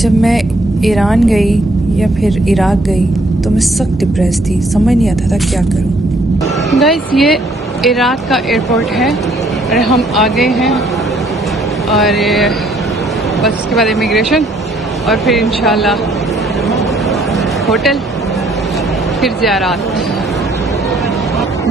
جب میں ایران گئی یا پھر عراق گئی تو میں سخت ڈپریس تھی، سمجھ نہیں آتا تھا کیا کروں۔ گائز یہ عراق کا ایئرپورٹ ہے اور ہم آ گئے ہیں، اور بس اس کے بعد امیگریشن اور پھر انشاءاللہ ہوٹل، پھر زیارات۔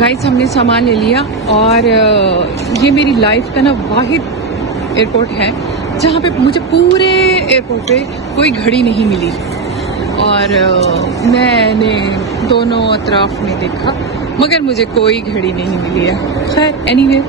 گائز ہم نے سامان لے لیا، اور یہ میری لائف کا نا واحد ایئرپورٹ ہے جہاں پہ مجھے پورے ایئرپورٹ پہ کوئی گھڑی نہیں ملی، اور میں نے دونوں اطراف میں دیکھا مگر مجھے کوئی گھڑی نہیں ملی ہے۔ خیر اینی وے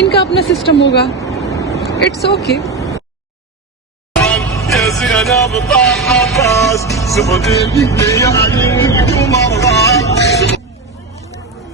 ان کا اپنا سسٹم ہوگا، اٹس اوکے۔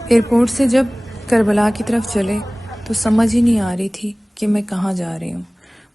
ایئرپورٹ سے جب کربلا کی طرف چلے تو سمجھ ہی نہیں آ رہی تھی کہ میں کہاں جا رہی ہوں،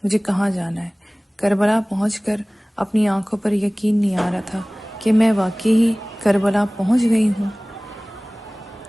مجھے کہاں جانا ہے۔ کربلا پہنچ کر اپنی آنکھوں پر یقین نہیں آ رہا تھا کہ میں واقعی ہی کربلا پہنچ گئی ہوں۔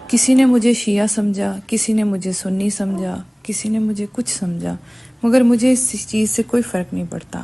کسی نے مجھے شیعہ سمجھا، کسی نے مجھے سنی سمجھا، کسی نے مجھے کچھ سمجھا، مگر مجھے اس چیز سے کوئی فرق نہیں پڑتا۔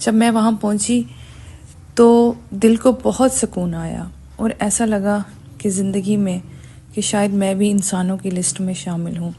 جب میں وہاں پہنچی تو دل کو بہت سکون آیا، اور ایسا لگا کہ زندگی میں کہ شاید میں بھی انسانوں کی لسٹ میں شامل ہوں۔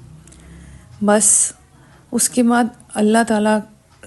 بس اس کے بعد اللہ تعالیٰ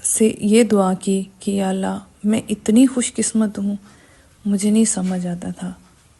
سے یہ دعا کی کہ یا اللہ میں اتنی خوش قسمت ہوں، مجھے نہیں سمجھ آتا تھا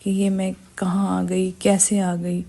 کہ یہ میں کہاں آ گئی، کیسے آ گئی،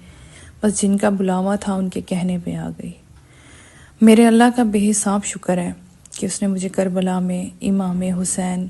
بس جن کا بلاوا تھا ان کے کہنے پہ آ گئی۔ میرے اللہ کا بے حساب شکر ہے کہ اس نے مجھے کربلا میں امام حسین،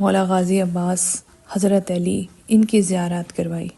مولا غازی عباس، حضرت علی ان کی زیارت کروائی۔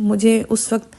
مجھے اس وقت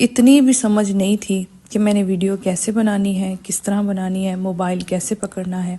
اتنی بھی سمجھ نہیں تھی کہ میں نے ویڈیو کیسے بنانی ہے، کس طرح بنانی ہے، موبائل کیسے پکڑنا ہے،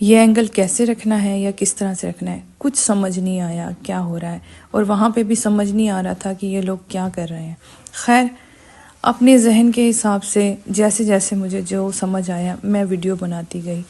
یہ اینگل کیسے رکھنا ہے یا کس طرح سے رکھنا ہے، کچھ سمجھ نہیں آیا کیا ہو رہا ہے، اور وہاں پہ بھی سمجھ نہیں آ رہا تھا کہ یہ لوگ کیا کر رہے ہیں۔ خیر اپنے ذہن کے حساب سے جیسے جیسے مجھے جو سمجھ آیا میں ویڈیو بناتی گئی۔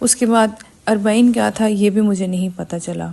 اس کے بعد 40 کیا تھا یہ بھی مجھے نہیں پتہ چلا۔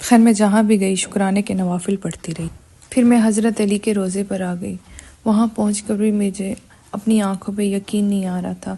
خیر میں جہاں بھی گئی شکرانے کے نوافل پڑھتی رہی۔ پھر میں حضرت علی کے روضے پر آ گئی۔ وہاں پہنچ کر بھی مجھے اپنی آنکھوں پہ یقین نہیں آ رہا تھا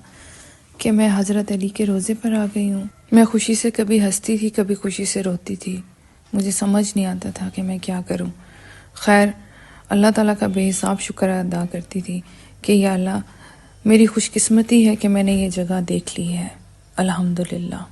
کہ میں حضرت علی کے روضے پر آ گئی ہوں۔ میں خوشی سے کبھی ہنستی تھی، کبھی خوشی سے روتی تھی، مجھے سمجھ نہیں آتا تھا کہ میں کیا کروں۔ خیر اللہ تعالیٰ کا بے حساب شکر ادا کرتی تھی کہ یا اللہ میری خوش قسمتی ہے کہ میں نے یہ جگہ دیکھ لی ہے، الحمدللہ۔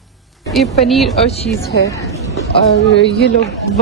یہ پنیر اور چیز ہے، اور یہ لوگ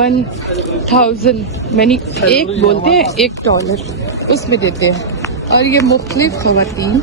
1000 یعنی ایک بولتے ہیں $1 اس میں دیتے ہیں، اور یہ مختلف خواتین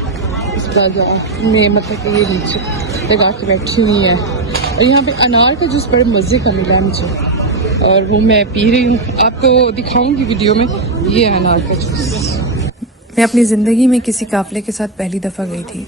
اس کا نے مطلب کہ یہ نیچے لگا کے بیٹھی ہوئی ہیں، اور یہاں پہ انار کا جوس بڑے مزے کا ملا مجھے، اور وہ میں پی رہی ہوں، آپ کو دکھاؤں گی ویڈیو میں۔ یہ انار کا جوس میں اپنی زندگی میں کسی قافلے کے ساتھ پہلی دفعہ گئی تھی۔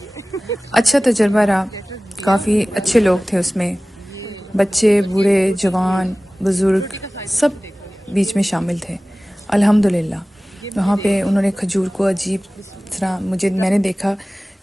اچھا تجربہ رہا، کافی اچھے لوگ تھے اس میں، بچے، بوڑھے، جوان، بزرگ سب بیچ میں شامل تھے الحمدللہ۔ وہاں پہ انہوں نے کھجور کو عجیب طرح میں نے دیکھا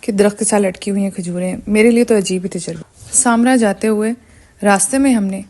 کہ درخت کے ساتھ لٹکی ہوئی ہیں کھجوریں، میرے لیے تو عجیب ہی تجربہ۔ سامرا جاتے ہوئے راستے میں ہم نے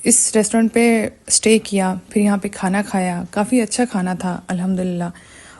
اس ریسٹورنٹ پہ اسٹے کیا، پھر یہاں پہ کھانا کھایا، کافی اچھا کھانا تھا الحمدللہ،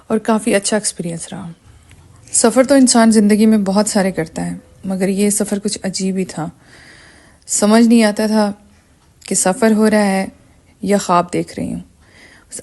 اور کافی اچھا ایکسپیرینس رہا۔ سفر تو انسان زندگی میں بہت سارے کرتا ہے، مگر یہ سفر کچھ عجیب ہی تھا۔ سمجھ نہیں آتا تھا کہ سفر ہو رہا ہے یا خواب دیکھ رہی ہوں۔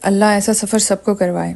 اللہ ایسا سفر سب کو کروائے،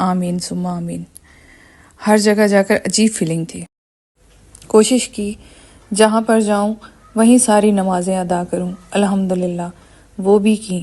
آمین ثم آمین۔ ہر جگہ جا کر عجیب فیلنگ تھی۔ کوشش کی جہاں پر جاؤں وہیں ساری نمازیں ادا کروں، الحمدللہ وہ بھی کی،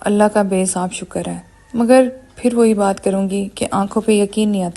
اللہ کا بے حساب شکر ہے، مگر پھر وہی بات کروں گی کہ آنکھوں پہ یقین نہیں آتا۔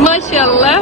ماشاءاللہ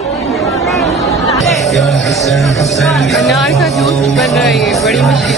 انار کا جوس بن رہا ہے بڑی مشکل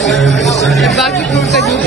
سے، باقی فروٹ کا جوس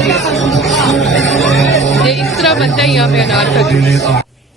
یہ اس طرح بنتا ہے یہاں پہ انار کا جوس۔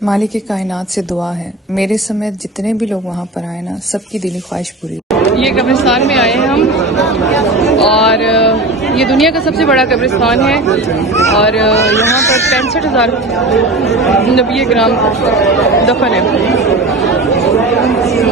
مالک کائنات سے دعا ہے میرے سمیت جتنے بھی لوگ وہاں پر آئے نا سب کی دلی خواہش پوری۔ یہ قبرستان میں آئے ہیں ہم، اور یہ دنیا کا سب سے بڑا قبرستان ہے، اور یہاں پر 65,000 نبی کرام دفن ہے۔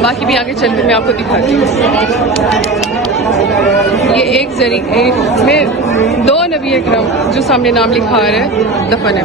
باقی بھی آگے چل کے میں آپ کو دکھاتی ہوں۔ یہ ایک میں 2 نبی اکرم جو سامنے نام لکھا رہا ہے دفن ہے.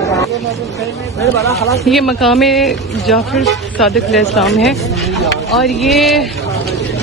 یہ مقام جعفر صادق علیہ السلام ہے اور یہ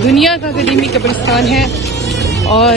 دنیا کا قدیمی قبرستان ہے اور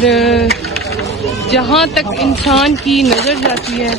جہاں تک انسان کی نظر جاتی ہے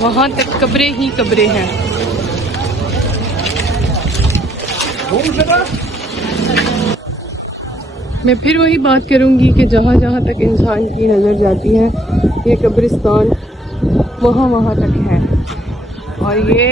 وہاں تک قبریں ہی قبریں ہیں. میں پھر وہی بات کروں گی کہ جہاں جہاں تک انسان کی نظر جاتی ہے یہ قبرستان وہاں تک ہے اور یہ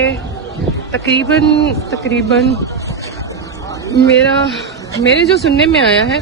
تقریباً میرے جو سننے میں آیا ہے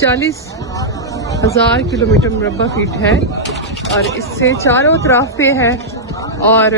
40,000 کلومیٹر مربع فیٹ ہے اور اس سے چاروں اطراف پہ ہے اور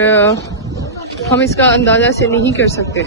ہم اس کا اندازہ سے نہیں کر سکتے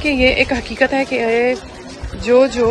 کہ یہ ایک حقیقت ہے کہ جو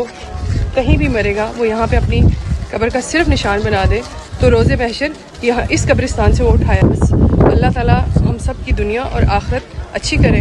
کہیں بھی مرے گا وہ یہاں پہ اپنی قبر کا صرف نشان بنا دے تو روز محشر یہاں اس قبرستان سے وہ اٹھایا. بس اللہ تعالیٰ ہم سب کی دنیا اور آخرت اچھی کرے.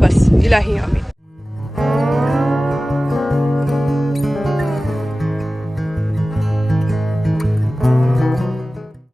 بس الہی آمین.